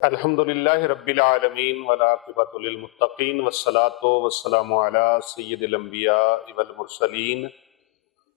الحمدللہ رب العالمین والعاقبۃ للمتقین والصلاة والسلام علی سید الانبیاء والمرسلین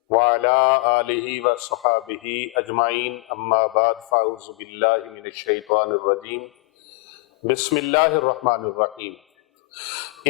وعلی آلہ وصحابہ اجمعین، اما بعد فاعوذ باللہ من الشیطان الرجیم، بسم اللہ الرحمن الرحیم۔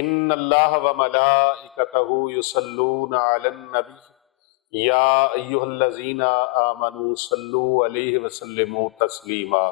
ان اللہ وملائکتہ یصلون علی النبی یا ایہا الذین آمنوا صلوا علیہ وسلموا تسلیما۔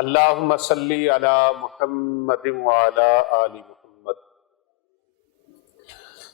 اللہم صلی علی محمد وعلی آل محمد۔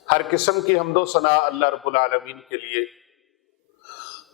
ہر قسم کی حمد و ثنا اللہ رب العالمین کے لیے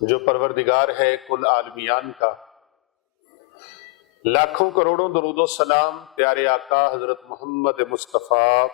جو پروردگار ہے کل عالمیان کا۔ لاکھوں کروڑوں درود و سلام پیارے آقا حضرت محمد مصطفیٰ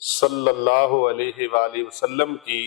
صلی اللہ علیہ وآلہ وسلم کی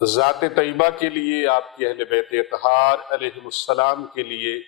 ذات طیبہ کے لیے، آپ کی اہل بیت اطہار علیہم السلام کے لیے،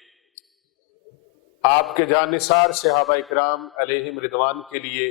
آپ کے جانثار صحابہ اکرام علیہم رضوان کے لیے،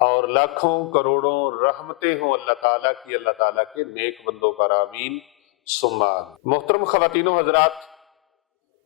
اور لاکھوں کروڑوں رحمتیں ہوں اللہ تعالیٰ کی، اللہ تعالیٰ کے نیک بندوں پر آمین ثم آمین۔ محترم خواتین و حضرات،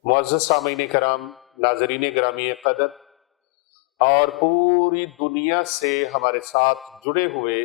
معزز سامعین کرام، ناظرین گرامی قدر، اور پوری دنیا سے ہمارے ساتھ جڑے ہوئے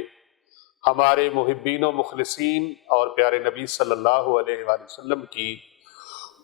ہمارے محبین و مخلصین اور پیارے نبی صلی اللہ علیہ وآلہ وسلم کی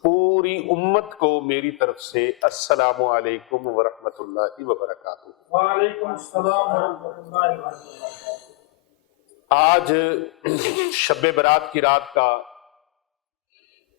پوری امت کو میری طرف سے السلام علیکم ورحمۃ اللہ وبرکاتہ۔ وعلیکم السلام ورحمۃ اللہ وبرکاتہ۔ آج شب برات کی رات کا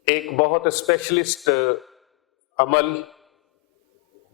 ایک بہت اسپیشلسٹ عمل،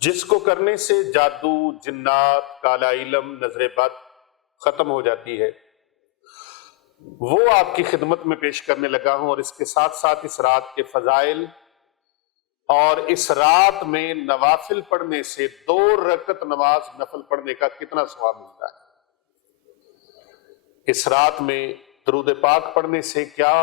جس کو کرنے سے جادو، جنات، کالا علم، نظر بد ختم ہو جاتی ہے، وہ آپ کی خدمت میں پیش کرنے لگا ہوں، اور اس کے ساتھ ساتھ اس رات کے فضائل اور اس رات میں نوافل پڑھنے سے 2 رکعت نماز نفل پڑھنے کا کتنا ثواب ملتا ہے، اس رات میں درود پاک پڑھنے سے کیا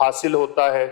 حاصل ہوتا ہے،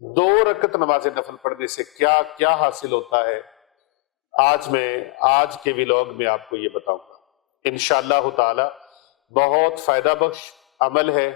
2 رکعت نماز نفل پڑھنے سے کیا کیا حاصل ہوتا ہے، آج کے ویلاگ میں آپ کو یہ بتاؤں گا انشاءاللہ تعالی۔ بہت فائدہ بخش عمل ہے،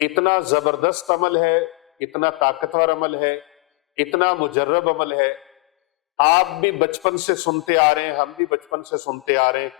اتنا زبردست عمل ہے، اتنا طاقتور عمل ہے، اتنا مجرب عمل ہے۔ آپ بھی بچپن سے سنتے آ رہے ہیں، ہم بھی بچپن سے سنتے آ رہے ہیں،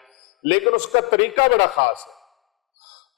لیکن اس کا طریقہ بڑا خاص ہے،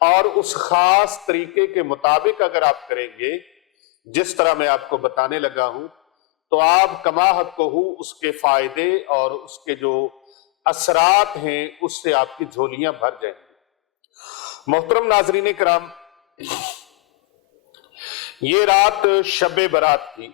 اور اس خاص طریقے کے مطابق اگر آپ کریں گے جس طرح میں آپ کو بتانے لگا ہوں، تو آپ کما حق کو اس کے فائدے اور اس کے جو اثرات ہیں اس سے آپ کی جھولیاں بھر جائیں گی۔ محترم ناظرین کرام، یہ رات شب برات کی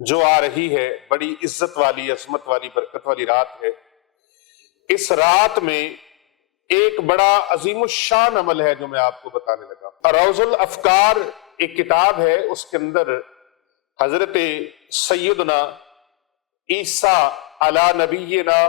جو آ رہی ہے، بڑی عزت والی، عظمت والی، برکت والی رات ہے۔ اس رات میں ایک بڑا عظیم الشان عمل ہے جو میں آپ کو بتانے لگا۔ روض الافکار ایک کتاب ہے، اس کے اندر حضرت سیدنا عیسیٰ علی نبینا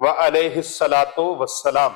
وعلیہ الصلاۃ والسلام،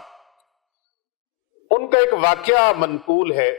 ان کا ایک واقعہ منقول ہے۔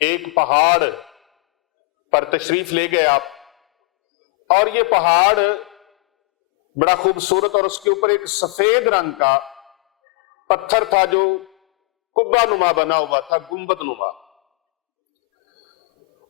ایک پہاڑ پر تشریف لے گئے آپ، اور یہ پہاڑ بڑا خوبصورت، اور اس کے اوپر ایک سفید رنگ کا پتھر تھا جو قبہ نما بنا ہوا تھا، گنبد نما۔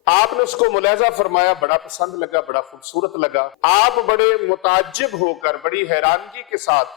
آپ نے اس کو ملاحظہ فرمایا، بڑا پسند لگا، بڑا خوبصورت لگا۔ آپ بڑے متعجب ہو کر، بڑی حیرانگی کے ساتھ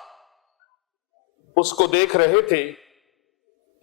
اس کو دیکھ رہے تھے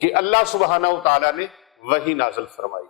کہ اللہ سبحانہ و تعالیٰ نے وحی نازل فرمائی۔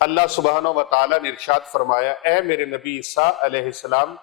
اللہ سبحانہ و تعالیٰ نے ارشاد فرمایا، اے میرے نبی عیسیٰ علیہ السلام،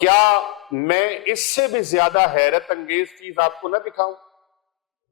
کیا میں اس سے بھی زیادہ حیرت انگیز چیز آپ کو نہ دکھاؤں،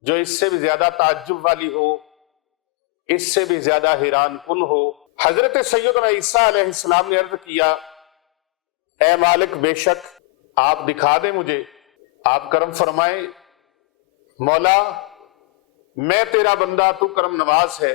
جو اس سے بھی زیادہ تعجب والی ہو، اس سے بھی زیادہ حیران کن ہو؟ حضرت سیدنا عیسیٰ علیہ السلام نے عرض کیا، اے مالک، بے شک آپ دکھا دیں مجھے، آپ کرم فرمائیں، مولا میں تیرا بندہ، تو کرم نواز ہے،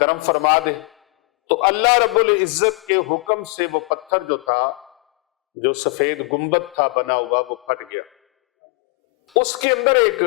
کرم فرما دے۔ تو اللہ رب العزت کے حکم سے وہ پتھر جو تھا، جو سفید گنبد تھا بنا ہوا، وہ پھٹ گیا۔ اس کے اندر ایک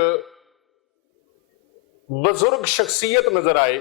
بزرگ شخصیت نظر آئے،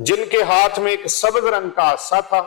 جن کے ہاتھ میں ایک سبز رنگ کا عصا تھا،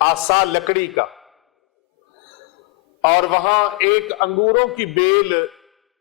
عصا لکڑی کا، اور وہاں ایک انگوروں کی بیل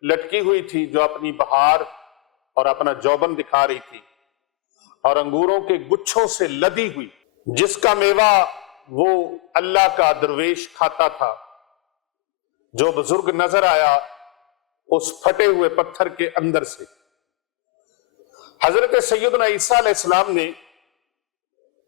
لٹکی ہوئی تھی جو اپنی بہار اور اپنا جوبن دکھا رہی تھی، اور انگوروں کے گچھوں سے لدی ہوئی۔ جس کا میوہ وہ اللہ کا درویش کھاتا تھا، جو بزرگ نظر آیا اس پھٹے ہوئے پتھر کے اندر سے۔ حضرت سیدنا عیسیٰ علیہ السلام نے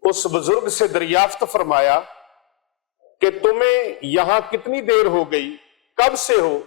اس بزرگ سے دریافت فرمایا کہ تمہیں یہاں کتنی دیر ہو گئی، کب سے ہو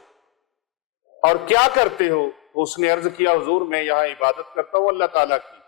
اور کیا کرتے ہو؟ اس نے عرض کیا حضور میں یہاں عبادت کرتا ہوں اللہ تعالیٰ کی،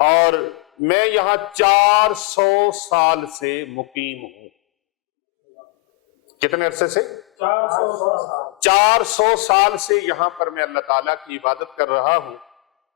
اور میں یہاں 400 سال سے مقیم ہوں۔ کتنے عرصے سے؟ 400 سال سے یہاں پر میں اللہ تعالیٰ کی عبادت کر رہا ہوں،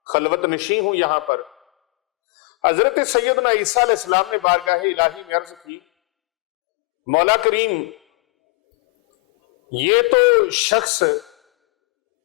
خلوت نشیں ہوں یہاں پر۔ حضرت سیدنا عیسیٰ علیہ السلام نے بارگاہ الہی میں عرض کی مولا کریم یہ تو شخص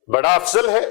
بڑا افضل ہے،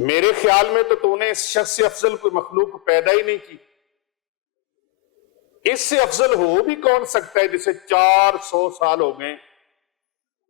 میرے خیال میں تو نے اس شخص سے افضل کوئی مخلوق پیدا ہی نہیں کی، اس سے افضل ہو بھی کون سکتا ہے جسے 400 سال ہو گئے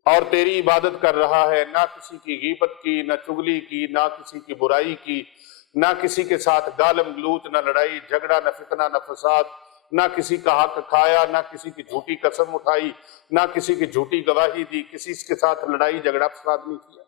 اور تیری عبادت کر رہا ہے، نہ کسی کی غیبت کی، نہ چغلی کی، نہ کسی کی برائی کی، نہ کسی کے ساتھ گالم گلوچ، نہ لڑائی جھگڑا، نہ فتنہ، نہ فساد، نہ کسی کا حق کھایا، نہ کسی کی جھوٹی قسم اٹھائی، نہ کسی کی جھوٹی گواہی دی، کسی کے ساتھ لڑائی جھگڑا فساد نہیں کیا۔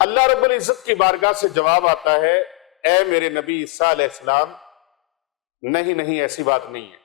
اللہ رب العزت کی بارگاہ سے جواب آتا ہے اے میرے نبی عیسیٰ علیہ السلام نہیں ایسی بات نہیں ہے۔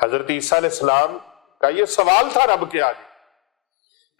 حضرت عیسیٰ علیہ السلام کا یہ سوال تھا رب کے آگے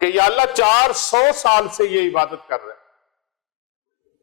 کہ یا اللہ 400 سال سے یہ عبادت کر رہے ہیں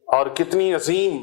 اور کتنی عظیم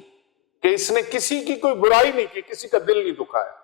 کہ اس نے کسی کی کوئی برائی نہیں کی، کسی کا دل نہیں دکھایا،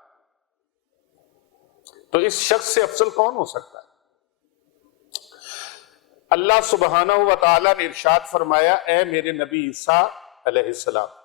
تو اس شخص سے افضل کون ہو سکتا ہے؟ اللہ سبحانہ و تعالیٰ نے ارشاد فرمایا اے میرے نبی عیسیٰ علیہ السلام،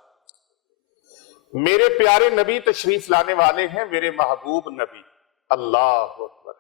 میرے پیارے نبی تشریف لانے والے ہیں، میرے محبوب نبی، اللہ اکبر،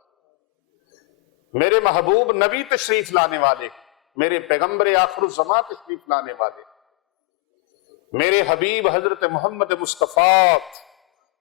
میرے محبوب نبی تشریف لانے والے ہیں، میرے پیغمبر آخر الزماں تشریف لانے والے ہیں، میرے حبیب حضرت محمد مصطفیٰ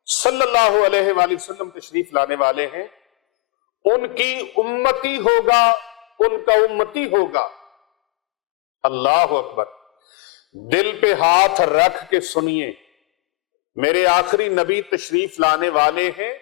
صلی اللہ علیہ وآلہ وسلم تشریف لانے والے ہیں، ان کی امتی ہوگا، ان کا امتی ہوگا۔ اللہ اکبر، دل پہ ہاتھ رکھ کے سنیے، میرے آخری نبی تشریف لانے والے ہیں،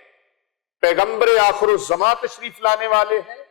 پیغمبر آخر الزماں تشریف لانے والے ہیں،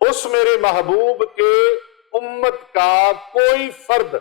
اس میرے محبوب کے امت کا کوئی فرد،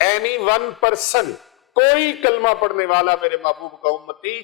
اینی ون پرسن، کوئی کلمہ پڑھنے والا میرے محبوب کا امتی،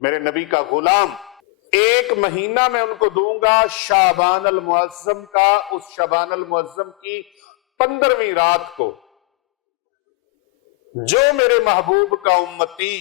میرے نبی کا غلام، 1 مہینہ میں ان کو دوں گا شعبان المعظم کا، اس شعبان المعظم کی 15ویں رات کو، جو میرے محبوب کا امتی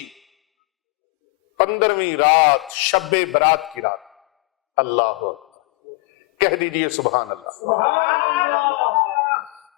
15ویں رات شب برات کی رات، اللہ اکبر، کہہ دیجئے سبحان اللہ۔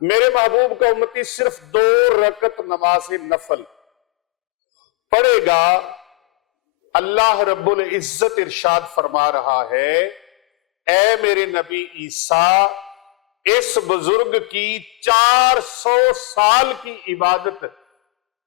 میرے محبوب کا امتی صرف 2 رکعت نماز نفل پڑھے گا، اللہ رب العزت ارشاد فرما رہا ہے اے میرے نبی عیسیٰ اس بزرگ کی 400 سال کی عبادت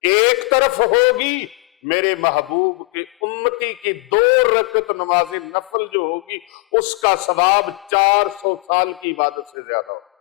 ایک طرف ہوگی، میرے محبوب کے امتی کی 2 رکعت نماز نفل جو ہوگی اس کا ثواب 400 سال کی عبادت سے زیادہ ہوگا۔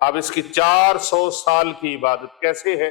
اب اس کی 400 سال کی عبادت کیسے ہے؟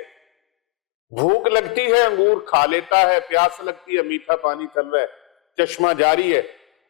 بھوک لگتی ہے انگور کھا لیتا ہے، پیاس لگتی ہے میٹھا پانی چل رہا ہے، چشمہ جاری ہے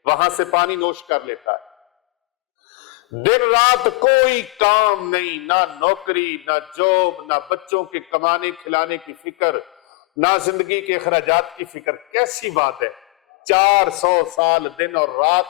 وہاں سے پانی نوش کر لیتا ہے، دن رات کوئی کام نہیں، نہ نوکری، نہ جاب، نہ بچوں کے کمانے کھلانے کی فکر، نہ زندگی کے اخراجات کی فکر۔ کیسی بات ہے، 400 سال دن اور رات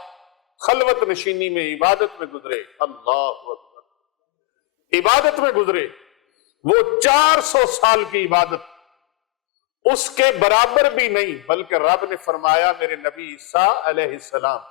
خلوت نشینی میں عبادت میں گزرے، اللہ اکبر، عبادت میں گزرے، وہ 400 سال کی عبادت اس کے برابر بھی نہیں، بلکہ رب نے فرمایا میرے نبی عیسیٰ علیہ السلام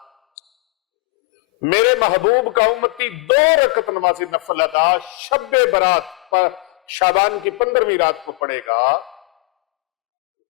میرے محبوب کا امتی 2 رکعت نماز نفل ادا شب برات پر شعبان کی 15ویں رات کو پڑھے گا،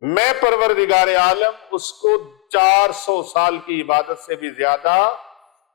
میں پروردگار عالم اس کو 400 سال کی عبادت سے بھی زیادہ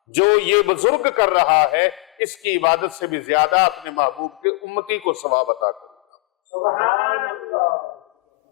جو یہ بزرگ کر رہا ہے اس کی عبادت سے بھی زیادہ اپنے محبوب کے امتی کو ثواب عطا کروں گا۔ سبحان اللہ۔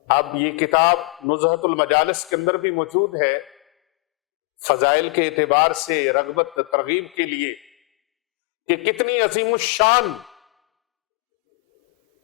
اب یہ کتاب نزہۃ المجالس کے اندر بھی موجود ہے، فضائل کے اعتبار سے رغبت ترغیب کے لیے کہ کتنی عظیم الشان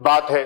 بات ہے.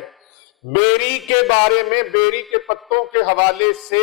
بیری کے بارے میں، بیری کے پتوں کے حوالے سے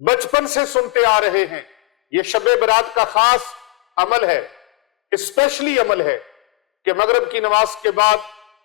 بچپن سے سنتے آ رہے ہیں. یہ شب برات کا خاص عمل ہے، اسپیشلی عمل ہے کہ مغرب کی نماز کے بعد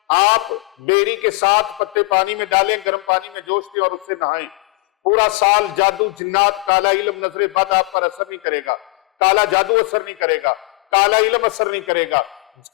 آپ بیری کے ساتھ پتے پانی میں ڈالیں، گرم پانی میں جوش دیں اور اس سے نہائیں. پورا سال جادو، جنات، کالا علم، نظر بد آپ پر اثر نہیں کرے گا. کالا جادو اثر نہیں کرے گا، کالا علم اثر نہیں کرے گا،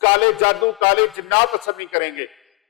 کالے جادو، کالے جنات اثر نہیں کریں گے.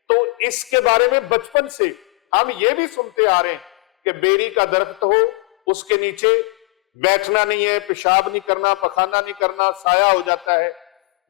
تو اس کے بارے میں بچپن سے ہم یہ بھی سنتے آ رہے ہیں کہ بیری کا درخت ہو، اس کے نیچے بیٹھنا نہیں ہے، پیشاب نہیں کرنا، پخانہ نہیں کرنا، سایہ ہو جاتا ہے.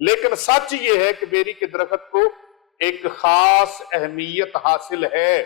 لیکن سچ یہ ہے کہ بیری کے درخت کو ایک خاص اہمیت حاصل ہے.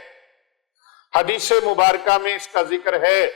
حدیث مبارکہ میں اس کا ذکر ہے.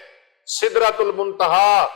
سدرۃ المنتہا،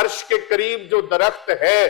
عرش کے قریب جو درخت ہے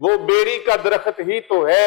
وہ بیری کا درخت ہی تو ہے،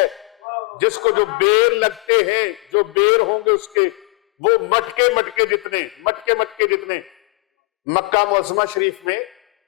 جس کو جو بیر لگتے ہیں، جو بیر ہوں گے اس کے، وہ مٹکے جتنے. مکہ معظمہ شریف میں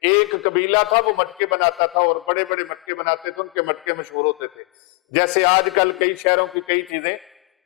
ایک قبیلہ تھا، وہ مٹکے بناتا تھا اور بڑے بڑے مٹکے بناتے تھے. ان کے مٹکے مشہور ہوتے تھے. جیسے آج کل کئی شہروں کی کئی چیزیں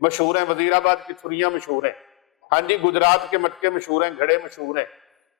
مشہور ہیں. وزیر آباد کی چھریاں مشہور ہیں، ہاں جی، گجرات کے مٹکے مشہور ہیں، گھڑے مشہور ہیں.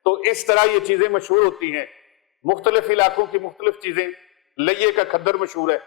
تو اس طرح یہ چیزیں مشہور ہوتی ہیں. مختلف علاقوں کی مختلف چیزیں. لئیے کا کھدر مشہور ہے،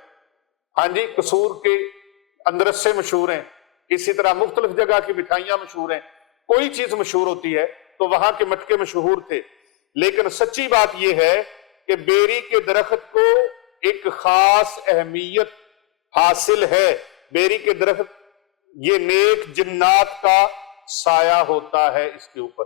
ہاں جی، قصور کے اندرسے مشہور ہیں. اسی طرح مختلف جگہ کی مٹھائیاں مشہور ہیں. کوئی چیز مشہور ہوتی ہے تو وہاں کے مٹکے مشہور تھے. لیکن سچی بات یہ ہے کہ بیری کے درخت کو ایک خاص اہمیت حاصل ہے. بیری کے درخت یہ نیک جنات کا سایہ ہوتا ہے. اس کے اوپر،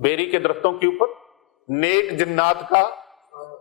بیری کے درختوں کے اوپر نیک جنات کا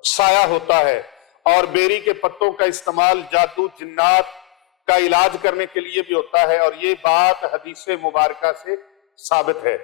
سایہ ہوتا ہے. اور بیری کے پتوں کا استعمال جادو، جنات کا علاج کرنے کے لیے بھی ہوتا ہے. اور یہ بات حدیث مبارکہ سے ثابت ہے.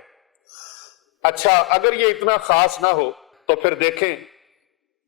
اچھا، اگر یہ اتنا خاص نہ ہو تو پھر دیکھیں،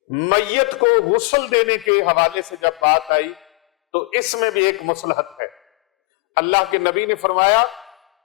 میت کو غسل دینے کے حوالے سے جب بات آئی تو اس میں بھی ایک مصلحت ہے. اللہ کے نبی نے فرمایا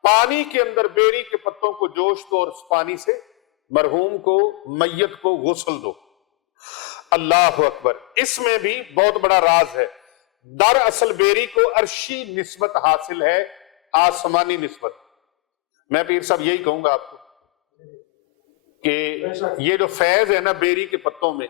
پانی کے اندر بیری کے پتوں کو جوش دو اور اس پانی سے مرحوم کو، میت کو غسل دو. اللہ اکبر. اس میں بھی بہت بڑا راز ہے. دراصل بیری کو عرشی نسبت حاصل ہے، آسمانی نسبت. میں پیر صاحب یہی کہوں گا آپ کو کہ یہ جو فیض ہے نا بیری کے پتوں میں،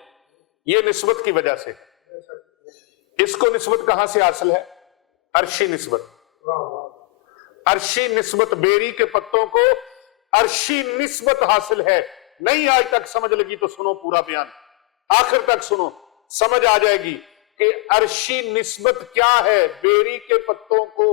یہ نسبت کی وجہ سے. اس کو نسبت کہاں سے حاصل ہے؟ عرشی نسبت. عرشی نسبت، بیری کے پتوں کو عرشی نسبت حاصل ہے. نہیں آج تک سمجھ لگی تو سنو پورا بیان، آخر تک سنو، سمجھ آ جائے گی کہ عرشی نسبت کیا ہے. بیری کے پتوں کو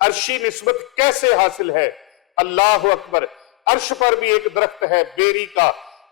عرشی نسبت کیسے حاصل ہے؟ اللہ اکبر. عرش پر بھی ایک درخت ہے بیری کا،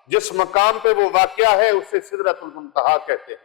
جس مقام پہ وہ واقعہ ہے اسے سدرۃ المنتہا کہتے ہیں.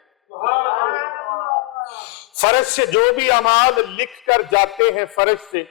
فرش سے جو بھی اعمال لکھ کر جاتے ہیں، فرش سے،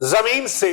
زمین سے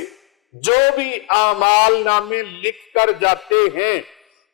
جو بھی اعمال نامے لکھ کر جاتے ہیں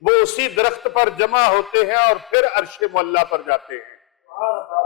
وہ اسی درخت پر جمع ہوتے ہیں اور پھر عرش معلیٰ پر جاتے ہیں.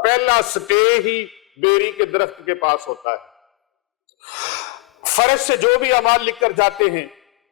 پہلا سٹے ہی بیری کے درخت کے پاس ہوتا ہے. فرش سے جو بھی اعمال لکھ کر جاتے ہیں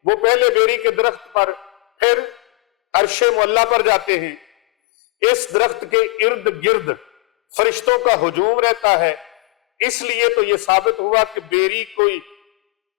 وہ پہلے بیری کے درخت پر، پھر عرش معلیٰ پر جاتے ہیں. اس درخت کے ارد گرد فرشتوں کا ہجوم رہتا ہے. اس لیے تو یہ ثابت ہوا کہ بیری کوئی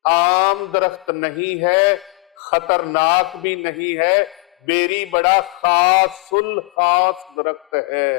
عام درخت نہیں ہے، خطرناک بھی نہیں ہے. بیری بڑا خاص الخاص درخت ہے.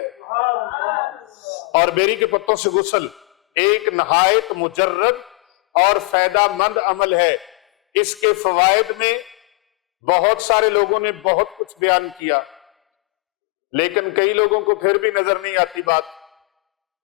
اور بیری کے پتوں سے غسل ایک نہایت مجرب اور فائدہ مند عمل ہے. اس کے فوائد میں بہت سارے لوگوں نے بہت کچھ بیان کیا، لیکن کئی لوگوں کو پھر بھی نظر نہیں آتی بات.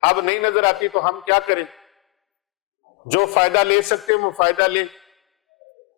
اب نہیں نظر آتی تو ہم کیا کریں؟ جو فائدہ لے سکتے ہیں وہ فائدہ لیں.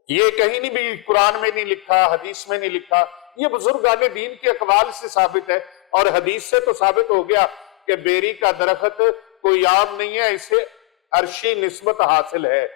یہ کہیں نہیں بھی قرآن میں نہیں لکھا، حدیث میں نہیں لکھا، یہ بزرگان دین کے اقوال سے ثابت ہے. اور حدیث سے تو ثابت ہو گیا کہ بیری کا درخت کوئی عام نہیں ہے، اسے عرشی نسبت حاصل ہے.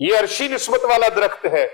یہ عرشی نسبت والا درخت ہے.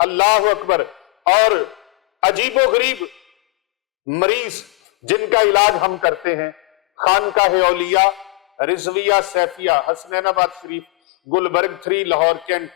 اللہ اکبر. اور عجیب و غریب مریض جن کا علاج ہم کرتے ہیں، خانقاہ اولیاء رضویہ سیفیہ، حسنین آباد شریف، گلبرگ 3 لاہور کینٹ،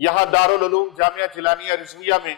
یہاں دارالعلوم جامعہ جیلانیہ رضویہ میں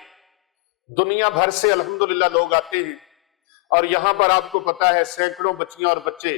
دنیا بھر سے الحمدللہ لوگ آتے ہیں. اور یہاں پر آپ کو پتا ہے سینکڑوں بچیاں اور بچے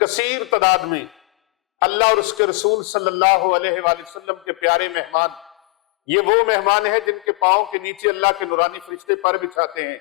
کثیر تعداد میں اللہ اور اس کے رسول صلی اللہ علیہ وآلہ وسلم کے پیارے مہمان، یہ وہ مہمان ہیں جن کے پاؤں کے نیچے اللہ کے نورانی فرشتے پر بچھاتے ہیں۔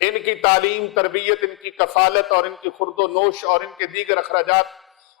ان کی تعلیم، تربیت، ان کی کفالت اور ان کی خورد و نوش اور ان کے دیگر اخراجات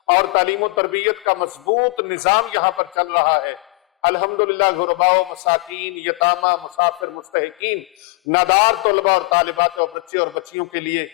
اور تعلیم و تربیت کا مضبوط نظام یہاں پر چل رہا ہے۔ الحمدللہ غرباء و مساکین، یتامہ، مسافر، مستحقین، نادار طلباء اور طالبات اور بچے اور بچیوں کے لیے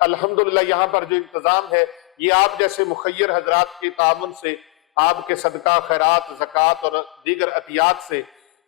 الحمدللہ یہاں پر جو انتظام ہے یہ آپ جیسے مخیر حضرات کے تعاون سے، آپ کے صدقہ، خیرات، زکوٰۃ اور دیگر عطیات سے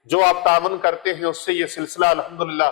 جو آپ تعاون کرتے ہیں اس سے یہ سلسلہ الحمدللہ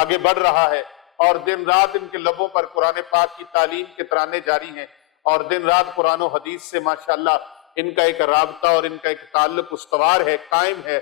آگے بڑھ رہا ہے، اور دن رات ان کے لبوں پر قرآن پاک کی تعلیم کے ترانے جاری ہیں، اور دن رات قرآن و حدیث سے ماشاءاللہ ان کا ایک رابطہ اور ان کا ایک تعلق استوار ہے، قائم ہے،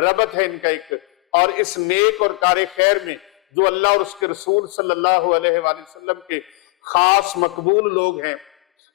ربط ہے ان کا ایک، اور اس نیک اور کار خیر میں جو اللہ اور اس کے رسول صلی اللہ علیہ وآلہ وسلم کے خاص مقبول لوگ ہیں،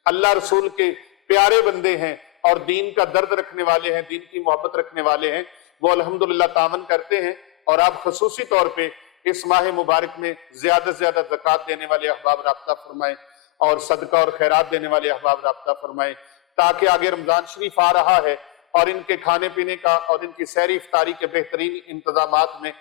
اللہ رسول کے پیارے بندے ہیں اور دین کا درد رکھنے والے ہیں، دین کی محبت رکھنے والے ہیں، وہ الحمدللہ تعاون کرتے ہیں۔ اور آپ خصوصی طور پہ اس ماہ مبارک میں زیادہ سے زیادہ زکوٰۃ دینے والے احباب رابطہ فرمائیں اور صدقہ اور خیرات دینے والے احباب رابطہ فرمائیں، تاکہ آگے رمضان شریف آ رہا ہے اور ان کے کھانے پینے کا اور ان کی سحری افطاری کے بہترین انتظامات میں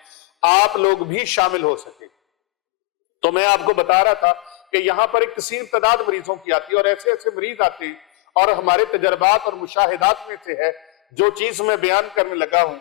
آپ لوگ بھی شامل ہو سکیں۔ تو میں آپ کو بتا رہا تھا کہ یہاں پر ایک کثیر تعداد مریضوں کی آتی ہے، اور ایسے ایسے مریض آتے ہیں، اور ہمارے تجربات اور مشاہدات میں سے ہے جو چیز میں بیان کرنے لگا ہوں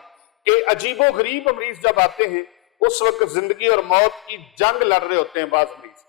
کہ عجیب و غریب مریض جب آتے ہیں اس وقت زندگی اور موت کی جنگ لڑ رہے ہوتے ہیں بعض مریض۔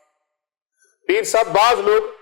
پیر صاحب، بعض لوگ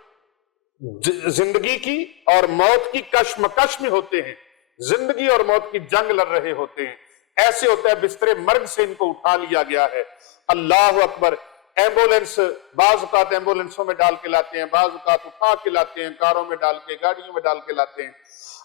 زندگی کی اور موت کی کشمکش میں ہوتے ہیں، زندگی اور موت کی جنگ لڑ رہے ہوتے ہیں، ایسے ہوتا ہے بستر مرگ سے ان کو اٹھا لیا گیا ہے۔ اللہ اکبر! ایمبولینس، بعض اوقات ایمبولینسوں میں ڈال کے لاتے ہیں، بعض اوقات اٹھا کے لاتے ہیں، کاروں میں ڈال کے، گاڑیوں میں ڈال کے لاتے ہیں۔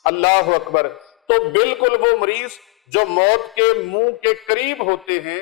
اللہ اکبر! تو بالکل وہ مریض جو موت کے منہ کے قریب ہوتے ہیں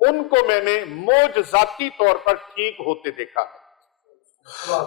ان کو میں نے معجزاتی طور پر ٹھیک ہوتے دیکھا ہے،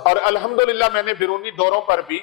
اور الحمدللہ میں نے بیرونی دوروں پر بھی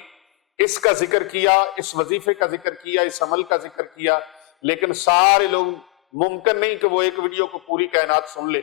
اس کا ذکر کیا، اس وظیفے کا ذکر کیا، اس عمل کا ذکر کیا، لیکن سارے لوگ ممکن نہیں کہ وہ ایک ویڈیو کو پوری کائنات سن لے۔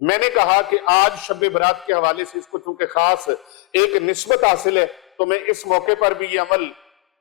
میں نے کہا کہ آج شب برات کے حوالے سے اس کو چونکہ خاص ایک نسبت حاصل ہے تو میں اس موقع پر بھی یہ عمل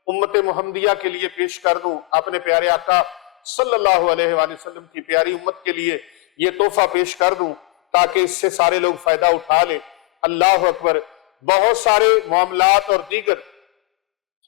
امت محمدیہ کے لیے پیش کر دوں، اپنے پیارے آقا صلی اللہ علیہ وآلہ وسلم کی پیاری امت کے لیے یہ تحفہ پیش کر دوں تاکہ اس سے سارے لوگ فائدہ اٹھا لیں۔ اللہ اکبر! بہت سارے معاملات اور دیگر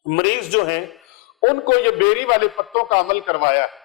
مریض جو ہیں ان کو یہ بیری والے پتوں کا عمل کروایا ہے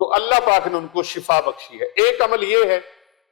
تو اللہ پاک نے ان کو شفا بخشی ہے۔ ایک عمل یہ ہے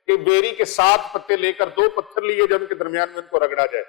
کہ بیری کے 7 پتے لے کر 2 پتھر لیے جائے، ان کے درمیان میں ان کو رگڑا جائے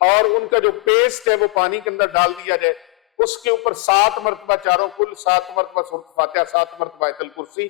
اور ان کا جو پیسٹ ہے وہ پانی کے اندر ڈال دیا جائے، اس کے اوپر 7 مرتبہ چاروں کل، 7 مرتبہ سورۃ فاتحہ، 7 مرتبہ آیت الکرسی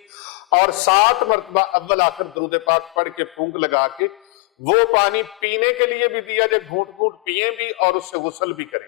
اور 7 مرتبہ اول آخر درود پاک پڑھ کے پھونک لگا کے وہ پانی پینے کے لیے بھی دیا جائے، گھونٹ گھونٹ پیئیں بھی اور اس سے غسل بھی کریں،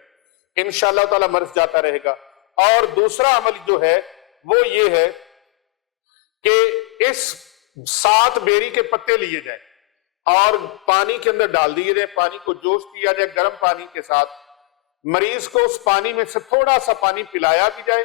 انشاءاللہ تعالی مرض جاتا رہے گا۔ اور دوسرا عمل جو ہے وہ یہ ہے کہ اس 7 بیری کے پتے لیے جائیں اور پانی کے اندر ڈال دیے جائیں، پانی کو جوش دیا جائے گرم پانی کے ساتھ، مریض کو اس پانی میں سے تھوڑا سا پانی پلایا بھی جائے،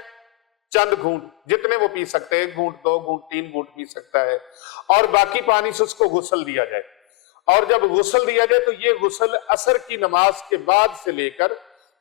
چند گھونٹ جتنے وہ پی سکتے ہیں، 1 گھونٹ 2 گھونٹ 3 گھونٹ پی سکتا ہے، اور باقی پانی سے اس کو غسل دیا جائے۔ اور جب غسل دیا جائے تو یہ غسل عصر کی نماز کے بعد سے لے کر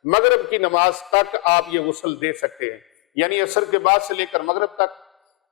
مغرب کی نماز تک آپ یہ غسل دے سکتے ہیں، یعنی عصر کے بعد سے لے کر مغرب تک،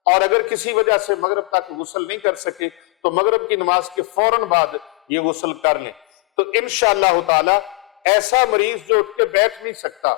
اور اگر کسی وجہ سے مغرب تک غسل نہیں کر سکے تو مغرب کی نماز کے فوراً بعد یہ غسل کر لیں۔ تو انشاءاللہ تعالی ایسا مریض جو اٹھ کے بیٹھ نہیں سکتا،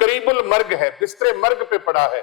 قریب المرگ ہے، بستر مرگ پہ پڑا ہے،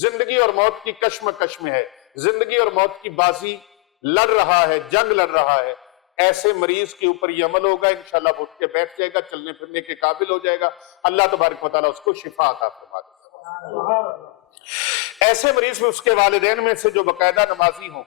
زندگی اور موت کی کشمکش میں ہے، زندگی اور موت کی بازی لڑ رہا ہے، جنگ لڑ رہا ہے، ایسے مریض کے اوپر یہ عمل ہوگا، انشاءاللہ وہ اٹھ کے بیٹھ جائے گا، چلنے پھرنے کے قابل ہو جائے گا، اللہ تبارک و تعالیٰ اس کو شفا عطا فرما دے۔ ایسے مریض میں اس کے والدین میں سے جو باقاعدہ نمازی ہوں،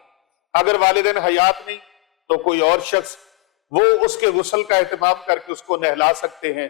اگر والدین حیات نہیں تو کوئی اور شخص وہ اس کے غسل کا اہتمام کر کے اس کو نہلا سکتے ہیں،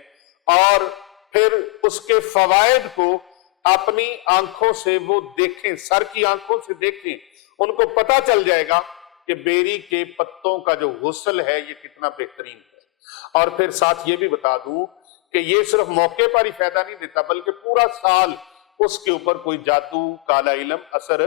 اور پھر اس کے فوائد کو اپنی آنکھوں سے وہ دیکھیں، سر کی آنکھوں سے دیکھیں، ان کو پتہ چل جائے گا کہ بیری کے پتوں کا جو غسل ہے یہ کتنا بہترین ہے۔ اور پھر ساتھ یہ بھی بتا دوں کہ یہ صرف موقع پر ہی فائدہ نہیں دیتا بلکہ پورا سال اس کے اوپر کوئی جادو کالا علم اثر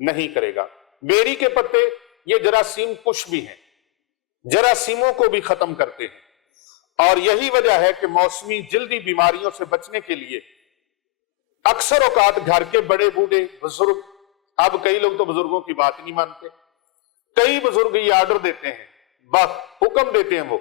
نہیں کرے گا۔ بیری کے پتے یہ جراثیم کش بھی ہیں، جراثیموں کو بھی ختم کرتے ہیں، اور یہی وجہ ہے کہ موسمی جلدی بیماریوں سے بچنے کے لیے اکثر اوقات گھر کے بڑے بوڑھے بزرگ، اب کئی لوگ تو بزرگوں کی بات نہیں مانتے، کئی بزرگ یہ آرڈر دیتے ہیں، بس حکم دیتے ہیں وہ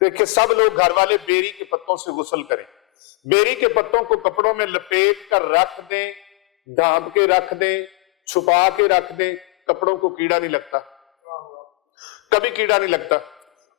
کہ سب لوگ گھر والے بیری کے پتوں سے غسل کریں۔ بیری کے پتوں کو کپڑوں میں لپیٹ کر رکھ دیں، ڈھانپ کے رکھ دیں، چھپا کے رکھ دیں، کپڑوں کو کیڑا نہیں لگتا، کبھی کیڑا نہیں لگتا۔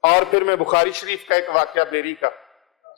اور پھر میں بخاری شریف کا ایک واقعہ بیری کا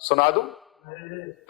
سنا دوں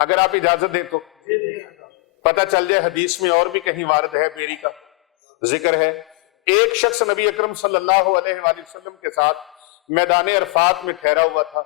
اگر آپ اجازت دیں تو، پتہ چل جائے حدیث میں اور بھی کہیں وارد ہے، بیری کا ذکر ہے۔ ایک شخص نبی اکرم صلی اللہ علیہ وآلہ وسلم کے ساتھ میدان عرفات میں ٹھہرا ہوا تھا،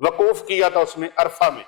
وقوف کیا تھا اس نے عرفہ میں۔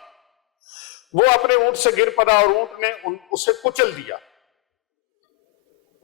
وہ اپنے اونٹ سے گر پڑا اور اونٹ نے اسے کچل دیا۔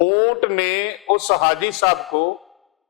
اونٹ نے اس حاجی صاحب کو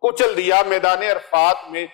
کچل دیا میدان عرفات میں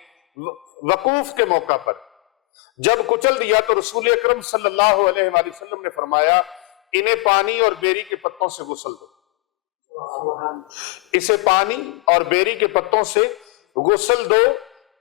وقوف کے موقع پر۔ جب کچل دیا تو رسول اکرم صلی اللہ علیہ وآلہ وسلم نے فرمایا انہیں پانی اور بیری کے پتوں سے غسل دو، اسے پانی اور بیری کے پتوں سے غسل دو،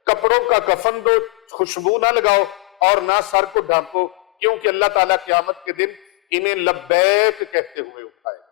کپڑوں کا کفن دو، خوشبو نہ لگاؤ اور نہ سر کو ڈھانپو، کیونکہ اللہ تعالیٰ قیامت کے دن انہیں لبیک کہتے ہوئے اٹھائے گا۔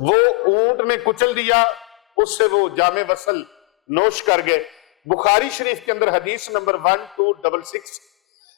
وہ اونٹ نے کچل دیا، اس سے وہ جام وصل نوش کر گئے۔ بخاری شریف کے اندر حدیث نمبر 1266،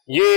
یہ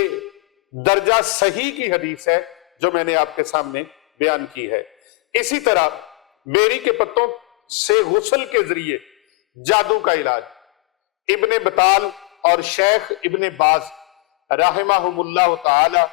درجہ صحیح کی حدیث ہے جو میں نے آپ کے سامنے بیان کی ہے۔ اسی طرح بیری کے پتوں سے غسل کے ذریعے جادو کا علاج، ابن بطال اور شیخ ابن باز رحمہم اللہ تعالی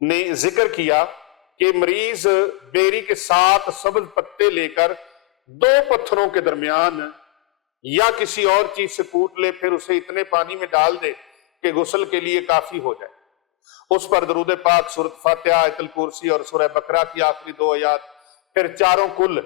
نے ذکر کیا کہ مریض بیری کے 7 سبز پتے لے کر 2 پتھروں کے درمیان یا کسی اور چیز سے کوٹ لے، پھر اسے اتنے پانی میں ڈال دے کہ غسل کے لیے کافی ہو جائے۔ اس پر درود پاک، سورۃ فاتحہ، آیت الکرسی اور سورہ بقرہ کی آخری 2 آیات، پھر چاروں کل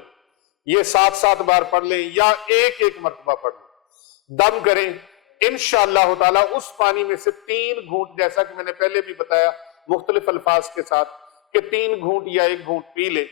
یہ 7 بار پڑھ لیں یا ایک مرتبہ پڑھ لیں، دم کریں، انشاءاللہ تعالیٰ اس پانی میں سے 3 گھونٹ، جیسا کہ میں نے پہلے بھی بتایا مختلف الفاظ کے ساتھ کہ 3 گھونٹ یا 1 گھونٹ پی لے،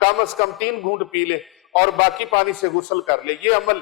کم از کم 3 گھونٹ پی لے اور باقی پانی سے غسل کر لے۔ یہ عمل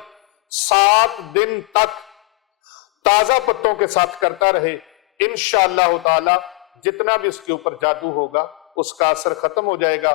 7 دن تک تازہ پتوں کے ساتھ کرتا رہے، انشاءاللہ تعالی جتنا بھی اس کے اوپر جادو ہوگا اس کا اثر ختم ہو جائے گا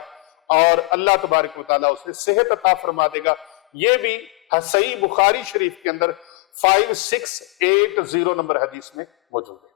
اور اللہ تبارک و تعالیٰ اسے صحت عطا فرما دے گا۔ یہ بھی صحیح بخاری شریف کے اندر 5680 نمبر حدیث میں موجود ہے،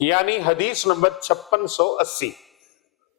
یعنی حدیث نمبر 5680،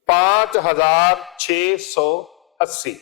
5680۔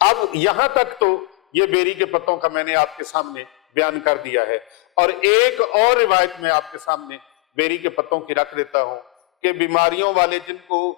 اب یہاں تک تو یہ بیری کے پتوں کا میں نے آپ کے سامنے بیان کر دیا ہے، اور ایک اور روایت میں آپ کے سامنے بیری کے پتوں کی رکھ دیتا ہوں کہ بیماریوں والے، جن کو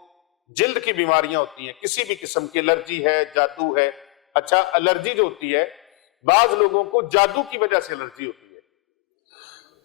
جلد کی بیماریاں ہوتی ہیں، کسی بھی قسم کی الرجی ہے، جادو ہے۔ اچھا، الرجی جو ہوتی ہے، بعض لوگوں کو جادو کی وجہ سے الرجی ہوتی ہے،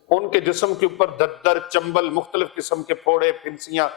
ان کے جسم کے اوپر ددر، چنبل، مختلف قسم کے پھوڑے، پھنسیاں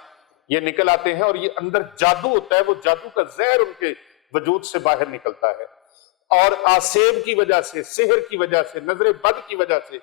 یہ نکل آتے ہیں، اور یہ اندر جادو ہوتا ہے، وہ جادو کا زہر ان کے وجود سے باہر نکلتا ہے، اور آسیب کی وجہ سے، سحر کی وجہ سے، نظر بد کی وجہ سے۔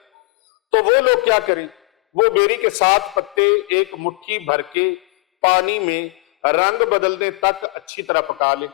تو وہ لوگ کیا کریں، وہ بیری کے 7 پتے ایک مٹھی بھر کے پانی میں رنگ بدلنے تک اچھی طرح پکا لیں۔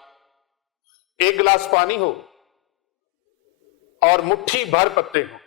1 گلاس پانی ہو اور مٹھی بھر پتے ہوں،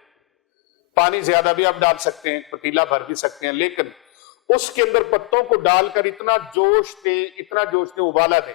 پانی زیادہ بھی آپ ڈال سکتے ہیں، پتیلا بھر بھی سکتے ہیں، لیکن اس کے اندر پتوں کو ڈال کر اتنا جوش دیں ابالا دیں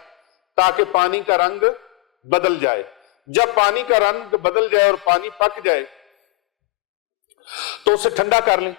تاکہ پانی کا رنگ بدل جائے۔ جب پانی کا رنگ بدل جائے اور پانی پک جائے تو اسے ٹھنڈا کر لیں۔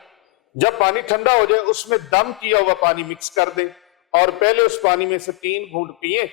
جب پانی ٹھنڈا ہو جائے اس میں دم کیا ہوا پانی مکس کر دیں، اور پہلے اس پانی میں سے 3 گھونٹ پیئیں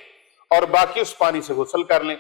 اور باقی اس پانی سے غسل کر لیں۔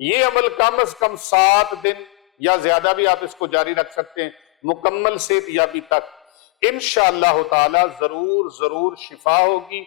یہ عمل کم از کم 7 دن یا زیادہ بھی آپ اس کو جاری رکھ سکتے ہیں، مکمل صحت یابی تک انشاءاللہ تعالی ضرور شفا ہوگی،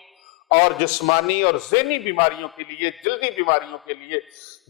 اور جسمانی اور ذہنی بیماریوں کے لیے، جلدی بیماریوں کے لیے،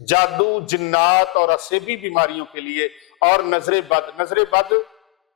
جادو، جنات اور عصبی بیماریوں کے لیے، اور نظر بد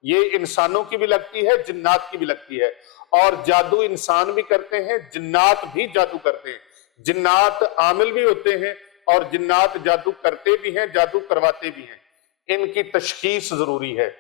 یہ انسانوں کی بھی لگتی ہے، جنات کی بھی لگتی ہے، اور جادو انسان بھی کرتے ہیں، جنات بھی جادو کرتے ہیں، جنات عامل بھی ہوتے ہیں اور جنات جادو کرتے بھی ہیں، جادو کرواتے بھی ہیں۔ ان کی تشخیص ضروری ہے،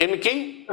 ان کی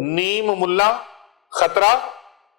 نیم ملا خطرہ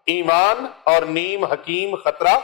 ایمان اور نیم حکیم خطرہ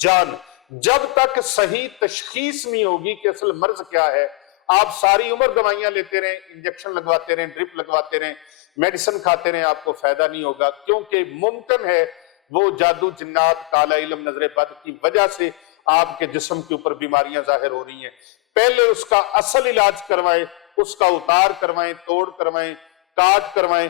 جان۔ جب تک صحیح تشخیص نہیں ہوگی کہ اصل مرض کیا ہے آپ ساری عمر دوائیاں لیتے رہیں، انجیکشن لگواتے رہیں، ڈرپ لگواتے رہیں، میڈیسن کھاتے رہیں، آپ کو فائدہ نہیں ہوگا، کیونکہ ممکن ہے وہ جادو، جنات، کالا علم، نظر بد کی وجہ سے آپ کے جسم کے اوپر بیماریاں ظاہر ہو رہی ہیں۔ پہلے اس کا اصل علاج کروائیں، اس کا اتار کروائیں، توڑ کروائیں، کاٹ کروائیں،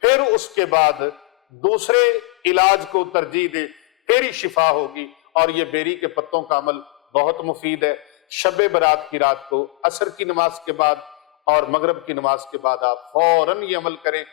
پھر اس کے بعد دوسرے علاج کو ترجیح دیں، پھر ہی شفا ہوگی۔ اور یہ بیری کے پتوں کا عمل بہت مفید ہے۔ شب برات کی رات کو عصر کی نماز کے بعد اور مغرب کی نماز کے بعد آپ فوراً یہ عمل کریں،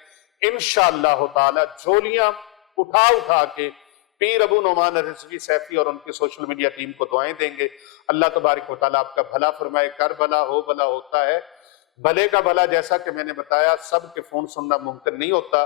انشاءاللہ تعالی جھولیاں اٹھا اٹھا کے پیر ابو نعمان رضوی سیفی اور ان کی سوشل میڈیا ٹیم کو دعائیں دیں گے۔ اللہ تبارک و تعالیٰ آپ کا بھلا فرمائے۔ کر بھلا ہو بھلا ہوتا ہے، بھلے کا بھلا جیسا کہ میں نے بتایا سب کے فون سننا ممکن نہیں ہوتا،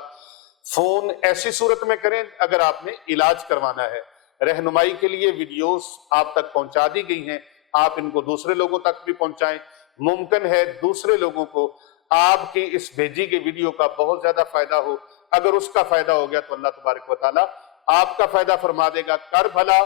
فون ایسی صورت میں کریں اگر آپ نے علاج کروانا ہے۔ رہنمائی کے لیے ویڈیوز آپ تک پہنچا دی گئی ہیں، آپ ان کو دوسرے لوگوں تک بھی پہنچائیں۔ ممکن ہے دوسرے لوگوں کو آپ کی اس بھیجی گئی ویڈیو کا بہت زیادہ فائدہ ہو، اگر اس کا فائدہ ہو گیا تو اللہ تبارک و تعالیٰ آپ کا فائدہ فرما دے گا۔ کر بھلا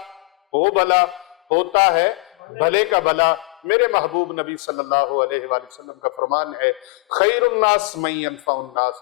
ہو بھلا ہوتا ہے، بھلے کا بھلا۔ میرے محبوب نبی صلی اللہ علیہ وآلہ وسلم کا فرمان ہے، خیر الناس من ينفع الناس،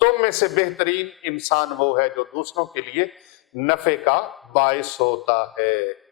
تم میں سے بہترین انسان وہ ہے جو دوسروں کے لیے نفع کا باعث ہوتا ہے۔